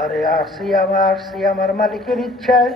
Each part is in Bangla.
আরে আসি আমার মালিকের ইচ্ছায়,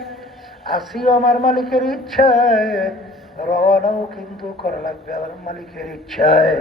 আসিও আমার মালিকের ইচ্ছায়, রওনাও কিন্তু করা লাগবে আমার মালিকের ইচ্ছায়।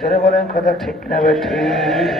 যারা বলেন কথা ঠিক না ঠিক?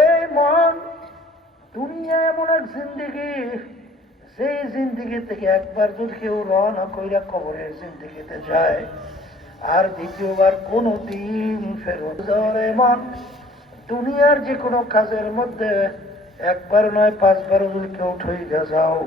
এই মন, দুনিয়া এমন এক জিন্দিগি, সেই জিন্দিগি থেকে একবার যদি কেউ রওনা কইরা কবরের জিন্দিগিতে যায়, আর দ্বিতীয়বার কোনো দিন ফেরত যাওয়ার এমন। দুনিয়ার যে কোনো কাজের মধ্যে একবার নয় 5 বার যদি কেউ ঠইয়া যাও,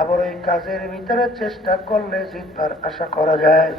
আবার ওই কাজের ভিতরে চেষ্টা করলে জিতবার আশা করা যায়।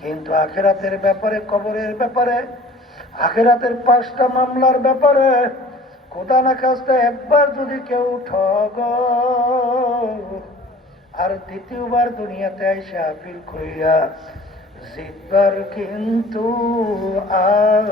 কিন্তু আখেরাতের ব্যাপারে, কবরের ব্যাপারে, আখেরাতের 5টা মামলার ব্যাপারে খোদা না কাজটা একবার যদি কেউ ঠগ, আর দ্বিতীয়বার দুনিয়াতে এসে আপিল করিয়া জিতবার কিন্তু আর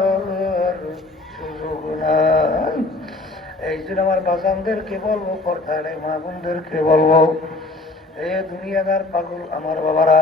সুযোগ নাই। এই জন্য আমার বাজানদেরকে বলবো, পর্দার মা বোনদেরকে বলবো, এ দুনিয়াদার পাগল আমার বাবারা,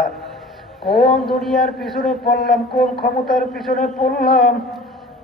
কোন দুনিয়ার পিছনে পড়লাম, কোন ক্ষমতার পিছনে পড়লাম,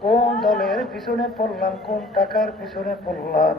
কোন দলের পিছনে পড়লাম, কোন টাকার পিছনে পড়লাম,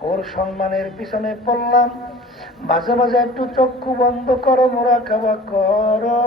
কোন সম্মানের পিছনে পড়লাম। মাঝে মাঝে একটু চক্ষু বন্ধ করো, মুরাকাবা করো,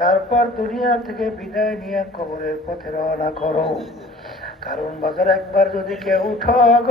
তারপর দুনিয়া থেকে বিদায় নিয়ে কবরের পথে রওনা করো। কারণ বাজার একবার যদি কেউ ঠগ,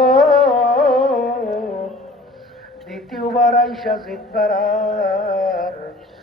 দ্বিতীয়বার আইসা জিতবার আর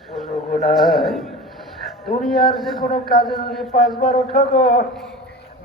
সুযোগ নাই। দুনিয়ার যে কোনো কাজে যদি 5 বার ঠগ,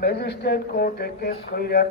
ম্যাজিস্ট্রেট কোর্টে কেস কইরা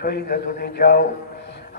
ঠইগা যদি যাও,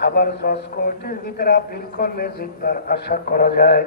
আবার জজ কোর্টের ভিতরে আপিল করলে জিতবার আশা করা যায়।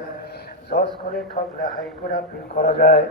জজ করে ঠকলে হাইকোর্টে আপিল করা যায়,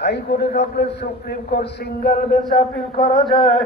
হাইকোর্টে ঠকলে সুপ্রিম কোর্ট সিঙ্গেল বেঞ্চে আপিল করা যায়,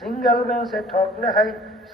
সিঙ্গেল বেঞ্চে ঠকলে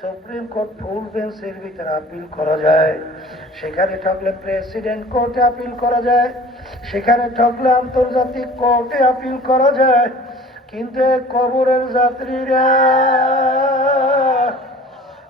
সুপ্রিম কোর্ট ফুল বেঞ্চের ভিতরে আপিল করা যায়, সেখানে ঠকলে প্রেসিডেন্ট কোর্টে আপিল করা যায়, সেখানে ঠকলে আন্তর্জাতিক কোর্টে আপিল করা যায়। কিন্তু কবরের যাত্রীরা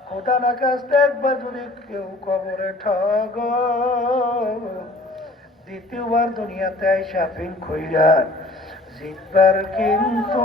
খোদা না কাজটা একবার যদি কেউ কবরে ঠগ, দ্বিতীয়বার দুনিয়াতে এসে আপিল কইরা জিতবার কিন্তু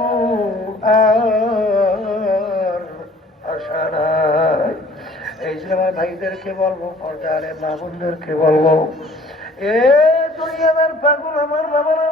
আর আশা নাই। এই জন্য আমার ভাইদেরকে বলবো, পর্দারে মা বোনদেরকে বলবো, এ দুনিয়াদার পাগল আমার বাবারা,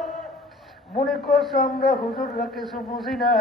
মনে করছো আমরা হুজুররা কিছু বুঝি না।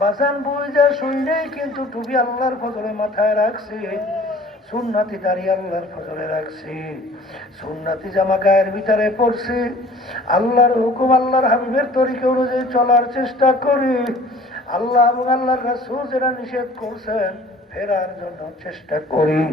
বাসান বুঝা শুনলেই কিন্তু টুপি আল্লাহর ফজলে মাথায় রাখছি, সুন্নাতি দাঁড়িয়ে আল্লাহর ফজলে রাখছি, সুন্নাতি জামা গায়ের ভিতরে পড়ছি, আল্লাহর হুকুম আল্লাহর হাবিবের তরিকা অনুযায়ী চলার চেষ্টা করি। আল্লাহ এবং আল্লাহর রাসূল যেটা নিষেধ করছেন ফেরার জন্য চেষ্টা করি।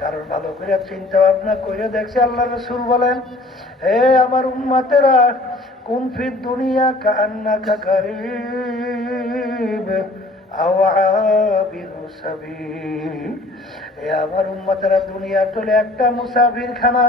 কারণ ভালো করে চিন্তা ভাবনা করে দেখছি, আল্লাহ রাসূল বলেন, হে আমার উম্মতেরা, কুন ফিদ দুনিয়া কাআন্নাকা গারীব আও আবিরু সাবিল। এ আমার উম্মতেরা, দুনিয়া চলে একটা মুসাফির খানা।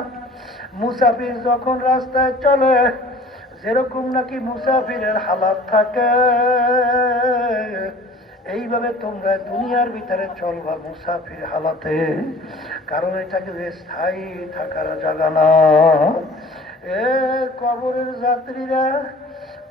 মুসাফির যখন রাস্তায় চলে, যেরকম নাকি মুসাফিরের হালাত থাকে, এইভাবে তোমরা দুনিয়ার ভিতরে চলবা মুসাফির হালাতে। কারণ এটাকে স্থায়ী থাকার জায়গা না। এ কবরের যাত্রীরা,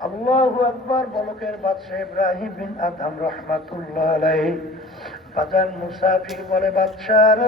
আল্লাহু আকবার, বলকের বাদশাহ ইব্রাহিম বিন আদম রহমাতুল্লাহ আলাইহি বাজান মুসাফির বলে, বাদশাহ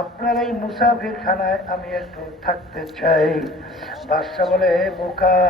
আপনার এই মুসাফির খানায় আমি একটু থাকতে চাই। বাদশাহ বলে, হে বোকা,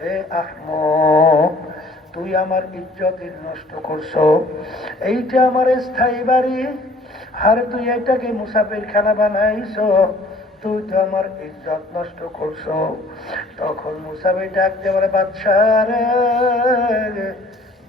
হে আহমক, তুই আমার ইজ্জত নষ্ট করছো, এইটা আমার স্থায়ী বাড়ি, আর তুই এটাকে মুসাফির খানা বানাইছো, তুই তো আমার ইজ্জত নষ্ট করছো। তখন মুসাফির ডাকতে বলে, বাদশাহ রে,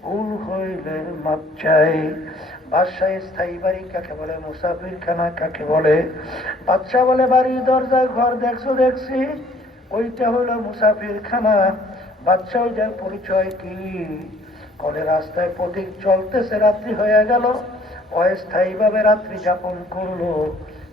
ভুল হইলে মাপ চাই। বাদশাহ স্থায়ী বাড়ি কাকে বলে, মুসাফির খানা কাকে বলে? বাদশাহ বলে, বাড়ি দরজায় ঘর দেখছো দেখছি, ওইটা হলো মুসাফির খানা। বাদশাহ ওইটার পরিচয় কি? কলে রাস্তায় পথিক চলতেছে, রাত্রি হয়ে গেল, অস্থায়ী ভাবে রাত্রি যাপন করলো,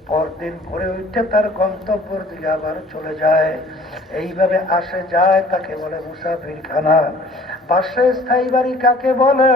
পরদিন ভোরে উঠে তার গন্তব্যের দিকে আবার চলে যায়, এইভাবে আসে যায়, তাকে বলে মুসাফির খানা। বাদশাহ স্থায়ী বাড়ি কাকে বলে?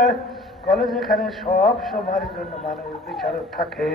বলে যেখানে সব সময়ের জন্য মানুষ বিচারক থাকে।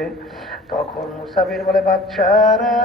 তখন মুসাফির বলে, বাদশাহ রে,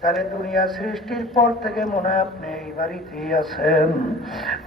তাহলে দুনিয়া সৃষ্টির পর থেকে মনে হয় আপনি এই বাড়িতেই আছেন।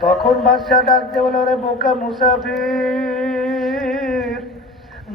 তখন বাদশা ডাকতে বলে, ওরে বোকা মুসাফির,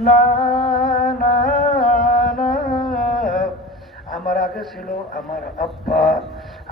না না না, আমার আগে ছিল আমার আব্বা,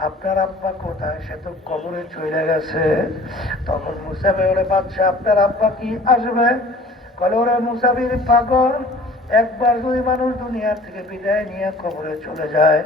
আপনার আব্বা কোথায়? সে তো কবরে চলে গেছে। তখন মুসাফির, ওরে বাদশা আপনার আব্বা কি আসবে? বলে, ওরে মুসাফির পাগল, একবার যদি মানুষ দুনিয়ার থেকে বিদায় নিয়ে কবরে চলে যায়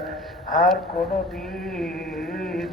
আর কোনো দিন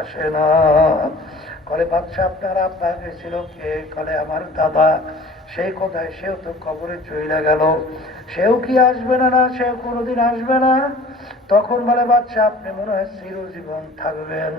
আসে না। কলে বাদশা আপনার আব্বা গেছিল কে? কলে আমার দাদা। সেই কোথায়? সেও তো কবরে চলে গেল, সেও কি আসবে না? না, সেও কোনোদিন আসবে না। তখন বলে বাদশা আপনি মনে হয় চিরজীবন থাকবেন।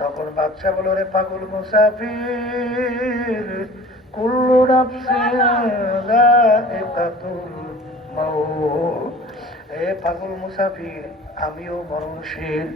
তখন বাদশা বলে, রে পাগল মুসাফির, কুল্লু নাফসিন যায়িকাতুল মাউত। এ পাগল মুসাফির, আমিও মরণশীল,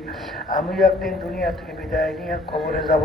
আমিও একদিন দুনিয়া থেকে বিদায় নিয়ে কবরে যাব।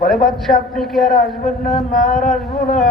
করে বাদশা আপনি কি আর আসবেন না? না, আর আসবো না।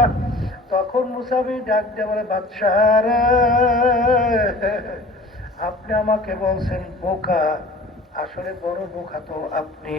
তখন মুসাফির ডাক দিয়ে বলে, বাদশা রে, আপনি আমাকে বলছেন বোকা, আসলে বড় বোকা তো আপনি।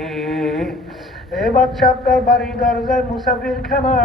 এ বাদশা আপনার বাড়ির দরজায় মুসাফির খানা,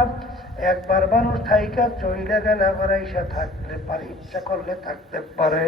একবার মানুষ থাইকা চইলে গেলে আবার এসে থাকতে পারে, ইচ্ছা করলে থাকতে পারে,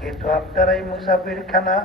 কিন্তু আপনার এই মুসাফির খানা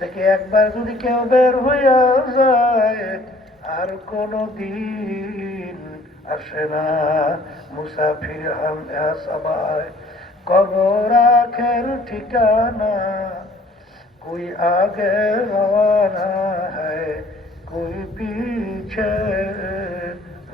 থেকে একবার যদি কেউ বের হইয়া যায় আর কোনো দিন আসে না। মুসাফির হাম সবাই কবর আখের ঠিকানা, कोई आगे रवाना है कोई पीछे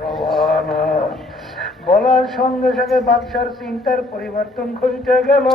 রওয়ানা। বলার সঙ্গে সঙ্গে বাদশার চিন্তার পরিবর্তন ঘটে গেল।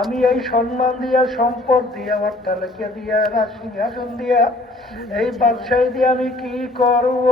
আমি এই সম্মান দিয়া, সম্পদ দিয়া, অট্টালিকা দিয়া, রাজসিংহাসন দিয়া, এই বাদশাহী দিয়ে আমি কি করব?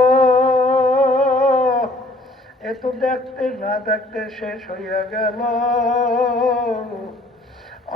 এ তো দেখতে না দেখতে শেষ হইয়া গেল।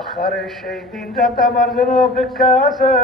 আখারে সেই দিন রাত আমার জন্য অপেক্ষা আছে,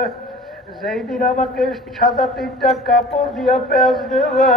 যেই দিন আমাকে সাদা 3টা কাপড় দিয়া পেঁয়াজ দেবে,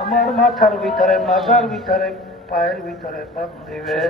আমার মাথার ভিতরে, মাজার ভিতরে, পায়ের ভিতরে বাঁধিবে,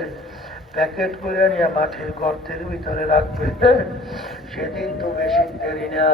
প্যাকেট করে নিয়ে মাটির গর্তের ভিতরে রাখবে। সেদিন তো বেশি দেরি না।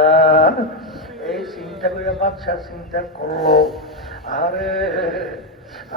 এই চিন্তা করে বাদশা চিন্তা করলো, আরে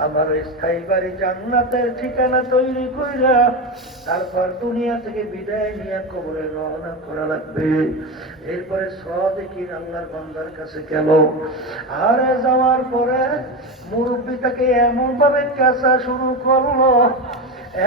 আমার স্থায়ী বাড়ি জান্নাতের ঠিকানা তৈরি কইরা তারপর দুনিয়া থেকে বিদায় নিয়ে কবরে রওনা করা লাগবে। এরপরে সাদিকিন আল্লাহর বান্দার কাছে গেল। আর যাওয়ার পরে মুরব্বী তাকে এমন ভাবে কাঁচা শুরু করলো,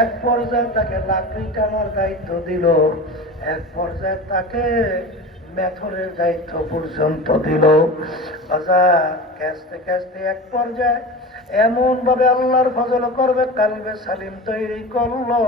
এক পর্যায়ে তাকে লাকড়ি টানার দায়িত্ব দিল, এক পর্যায়ে তাকে মেথরের দায়িত্ব পর্যন্ত দিল। বাজার কাঁচতে কাঁচতে এক পর্যায়ে এমন ভাবে আল্লাহর ফজল করবে, কালবে সালিম তৈরি করলো,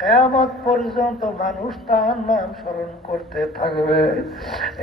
কিয়ামত পর্যন্ত মানুষ তার নাম স্মরণ করতে থাকবে।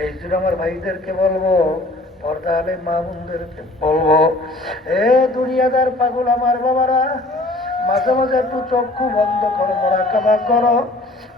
এই জন্য আমার ভাইদেরকে বলবো, পর্দা আলে মা বোনদেরকে বলবো, এ দুনিয়াদার পাগল আমার বাবারা, মাঝে মাঝে একটু চক্ষু বন্ধ করো, মোরাকাবা করো।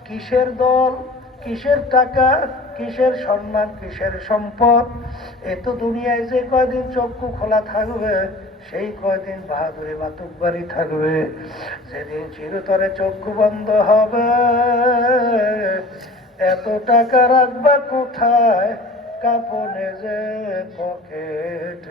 কিসের দল, কিসের টাকা, কিসের সম্মান, কিসের সম্পদ? এ তো দুনিয়ায় যে কয়দিন চক্ষু খোলা থাকবে সেই কয়দিন বাহাদুরি মাতুব্বারি থাকবে। যেদিন চিরতরে চক্ষু বন্ধ হবে, এত টাকা রাখবা কোথায়? কাপনে যে পকেট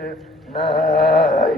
নাই।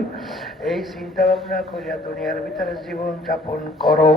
এই চিন্তা ভাবনা করিয়া দুনিয়ার ভিতরে জীবন যাপন করো,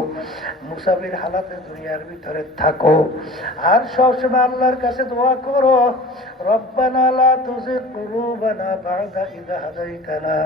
মুসাফির হালাতে দুনিয়ার ভিতরে থাকো, আর সবসময় আল্লাহর কাছে দোয়া করো, রব্বানা লা তুযিগ কুলুবানা বা'দা ইয হাদাইতানা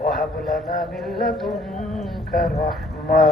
ওয়া হাব লানা মিন লাদুনকা রাহমা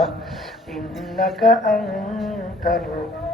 ইন্নাকা আনতাল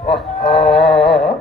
ওয়াহ্হাব।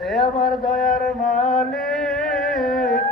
হে আমার দয়ার মালিক,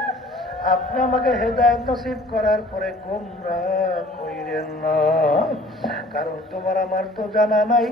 আপনি আমাকে হেদায়েত নসিব করার পরে গোমরাহ কইরেন না, কারণ তোমার আমার তো জানা নাই।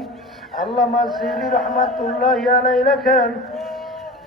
আল্লামা সিলি রহমাতুল্লাহি আলাইহি লেখেন,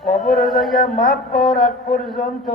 কবরে যাইয়া মাপ পাওয়ার আগ পর্যন্ত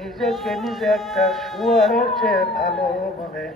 নিজেকে নিজে একটা শুয়ারের চেয়ে ভালো মনে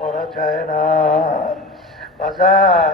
করা যায় না। বাজার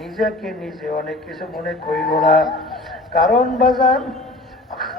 নিজেকে নিজে অনেক কিছু মনে করিল না, কারণ বাজার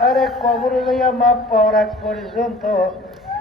আরে কবরে যাইয়া মাপ পাওয়ার আগ পর্যন্ত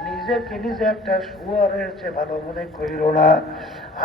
নিজেকে নিজে একটা শুয়ারের চেয়ে ভালো মনে করিল না।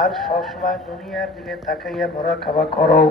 আর সবসময় দুনিয়ার দিকে তাকাইয়া ভরা খাওয়া করো।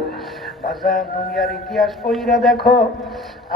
বাজার দুনিয়ার ইতিহাস পড়িয়া দেখো,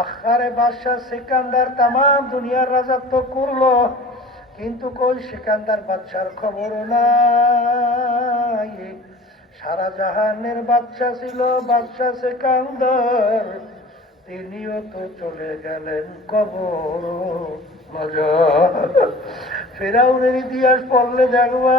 আখারে বাদশাহ সিকান্দার তামাম দুনিয়ার রাজত্ব করলো, কিন্তু কই সিকান্দার বাদশার খবর নাই। সারা জাহানের বাদশা ছিল বাদশা সিকান্দার, তিনিও তো চলে গেলেন কবর। মজা ফেরাউনের ইতিহাস পড়লে দেখবা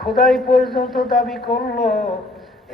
খোদাই পর্যন্ত দাবি করলো,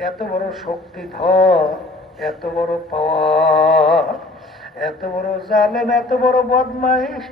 এত বড় শক্তিধর, এত বড় পাওয়ার, এত বড় জালেম, এত বড় বদমাইশ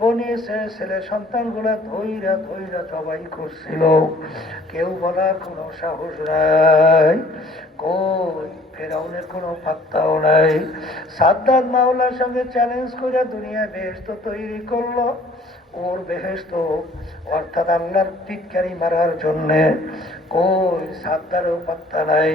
বনিয়েছে, ছেলে সন্তানগুলা ধৈরা ধৈরা জবাই করছিল, কেউ বলার কোনো সাহস নাই। কই ফেরাউনের কোনো পাত্তাও নাই। সাদ্দাত মাওলার সঙ্গে চ্যালেঞ্জ করে দুনিয়া বেহেশত তৈরি করলো, ওর বেহেশত অর্থাৎ আল্লাহর টিটকারি মারার জন্যে। কই সাদ্দারও পাত্তা নাই।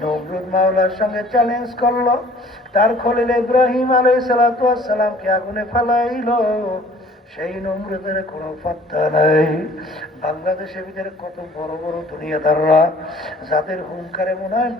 নমরুদ মাওলার সঙ্গে চ্যালেঞ্জ করলো, তার খলিল ইব্রাহিম আলাইহিস সালাতু ওয়াস সালামকে আগুনে ফালাইলো, সেই নমরুদের কোনো পাত্তা নাই। বাংলাদেশের ভিতরে কত বড় বড় দুনিয়াদাররা, যাদের হুঙ্কারে মনে হয়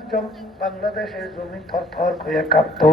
বাংলাদেশের জমি থর থর করে কাঁপতো,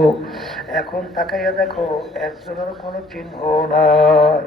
এখন তাকাইয়া দেখো একজনের কোনো চিহ্ন নাই।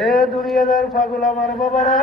এ দুনিয়াদার পাগল আমার বাবারা,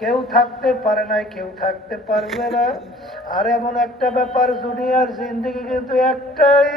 কেউ থাকতে পারে নাই, কেউ থাকতে পারবে না। আর এমন একটা ব্যাপার, দুনিয়ার জিন্দেগি কিন্তু একটাই।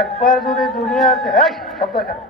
একবার যদি দুনিয়াতে শব্দ কেন,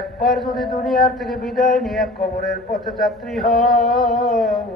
একবার যদি দুনিয়ার থেকে বিদায় নিয়ে কবরের পথে যাত্রী হও,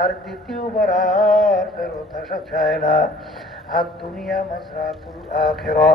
আর দ্বিতীয়বার আর ফেরত আসা চায় না। আর দুনিয়া মাজরাতুল আখিরা,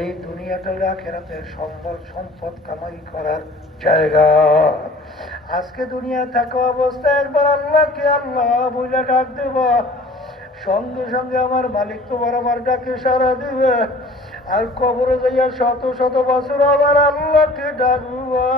এই দুনিয়াটা আখিরাতের সম্পদ সম্পদ কামাই করার জায়গা। আজকে দুনিয়া থাকা অবস্থায় একবার আল্লাহকে আল্লাহ বইলা ডাক দেব, সঙ্গে সঙ্গে আমার মালিক তোমার আমার ডাকে সাড়া দিবে। আর কবরে যাইয়া শত শত বছর আমার আল্লাহকে ডাকবা,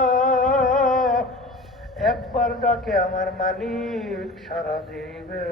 একবার ডাকে আমার মালিক সাড়া দিবে।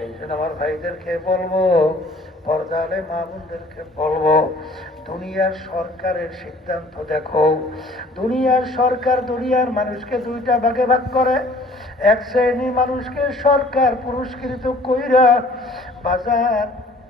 এই জন্য আমার ভাইদেরকে বলবো, পর্দালে মা বোনদেরকে বলবো, দুনিয়ার সরকারের সিদ্ধান্ত দেখো। দুনিয়ার সরকার দুনিয়ার মানুষকে দুইটা ভাগে ভাগ করে। এক শ্রেণীর মানুষকে সরকার পুরস্কৃত কইরা বাজার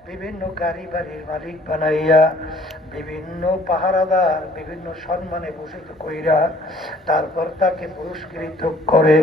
বিভিন্ন গাড়ি বাড়ির মালিক বানাইয়া, বিভিন্ন পাহারাদার বিভিন্ন সম্মানে ভূষিত কইরা তারপর তাকে পুরস্কৃত করে।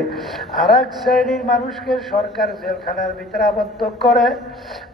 আর এক শ্রেণীর মানুষকে সরকার জেলখানার ভিতরে আবদ্ধ করে।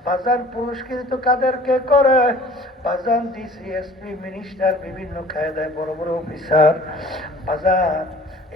বাজান পুরস্কৃত কাদেরকে করে? বাজান ডিসি, এসপি, মিনিস্টার, বিভিন্ন কায়দায় বড় বড় অফিসার। বাজান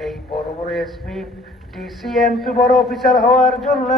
এই বড় বড় এসপি, ডিসি, এমপি বড় অফিসার হওয়ার জন্য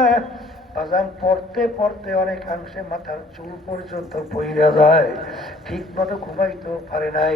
বাজান পড়তে পড়তে অনেকাংশে মাথার চুল পর্যন্ত পইরা যায়। ঠিক মতো ঘুমাইতেও পারে নাই,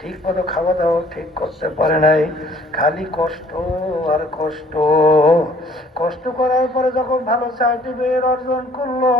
ঠিক মতো খাওয়া দাওয়া ঠিক করতে পারে নাই, খালি কষ্ট আর কষ্ট। কষ্ট করার পরে যখন ভালো সার্টিফিকেট অর্জন করলো,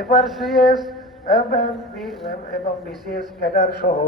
এবার সিএস এবং বিসিএস ক্যাডার সহ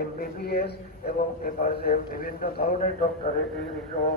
এমবিবিএস এবং এবার বিভিন্ন ধরনের ডক্টরেট ডিগ্রি সহ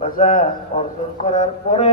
বাজার অর্জন করার পরে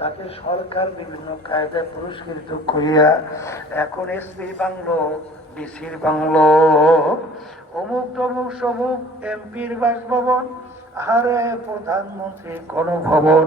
তাকে সরকার বিভিন্ন কায়দায় পুরস্কৃত করিয়া এখন এসপি বাংলো, ডিসির বাংলো, অমুক তমুক সমুক এমপির বাসভবন, আরে প্রধানমন্ত্রী কোন ভবন,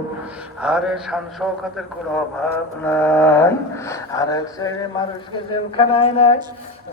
আরে শান-শওকতের কোনো অভাব নাই। আর এক শ্রেণীর মানুষকে জেলখানায় নাই,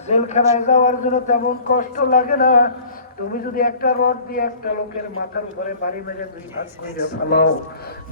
জেলখানায় যাওয়ার জন্য তেমন কষ্ট লাগে না। তুমি যদি একটা রড দিয়ে একটা লোকের মাথার উপরে বাড়ি মেরে দুই ভাগ করে ফেলাও,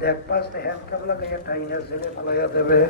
দেখ পাঁচটা হ্যান্ডকাপ লাগাইয়া টাইনা জেলে ফেলাইয়া দেবে।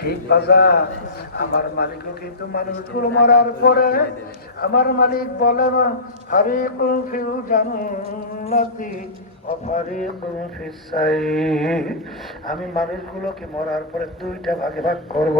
ঠিক বাজার আমার মালিকও কিন্তু মানুষগুলো মরার পরে আমার মালিক বলেন, ফারিকুন ফিল জান্নাতি ওয়া ফারিকুন ফিস সাইর। আমি মানুষগুলোকে মরার পরে দুইটা ভাগে ভাগ করব।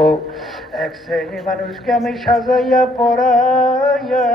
এক শ্রেণী মানুষকে আমি সাজাইয়া পড়াইয়া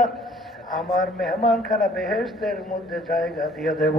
আমার মেহমানখানা বেহেশতের মধ্যে জায়গা দিয়ে দেব।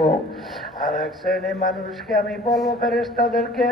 আর এক শ্রেণী মানুষকে আমি বলবো ফেরেশতাদেরকে,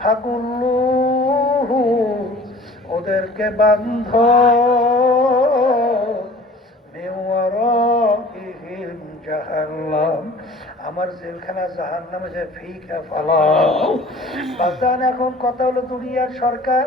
ফাকুল্লুহু, ওদেরকে বান্ধ, মিওয়ারাইহিম জাহান্নাম, আমার জেলখানা জাহান্নামে যে ফিকা ফালাও। বাজান এখন কথা হলো, দুনিয়ার সরকার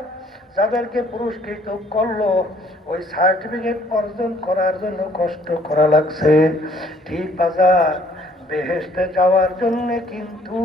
যাদেরকে পুরস্কৃত করলো, ওই সার্টিফিকেট অর্জন করার জন্য কষ্ট করা লাগছে। ঠিক বাজার বেহেশতে যাওয়ার জন্য কিন্তু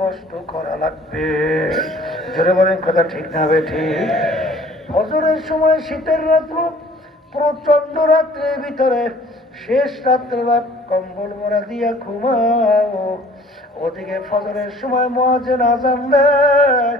কষ্ট করা লাগবে। জোরে বলেন কথা ঠিক না বেঠিক? ফজরের সময় শীতের রাত্র, প্রচন্ড রাত্রের ভিতরে শেষ রাত্রে রাত কম্বল মোড়া দিয়া ঘুমাও, ওদিকে ফজরের সময় মুয়াজ্জিন আযান দেয়,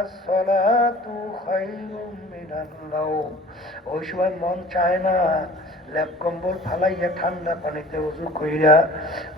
আসসালাতু খায়রুম মিনান নাওম। ওই সময় মন চায় না লেপ কম্বল ফালাইয়া ঠান্ডা পানিতে ওযু কইরা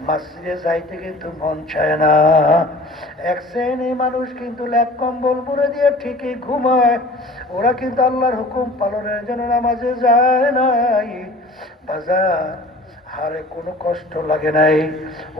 মসজিদে যাইতে, কিন্তু মন চায় না। এক শ্রেণীর মানুষ কিন্তু লেপ কম্বল মুড়ে দিয়ে ঠিকই ঘুমায়, ওরা কিন্তু আল্লাহর হুকুম পালনের জন্য নামাজে যায় নাই। বাজার হারে কোনো কষ্ট লাগে নাই,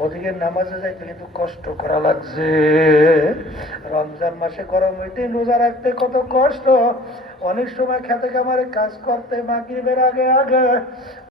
ওদিকে নামাজে যাইতে কিন্তু কষ্ট করা লাগছে। রমজান মাসে গরম হইতে রোজা রাখতে কত কষ্ট, অনেক সময় খেতে খামারে কাজ করতে মাগরিবের আগে আগে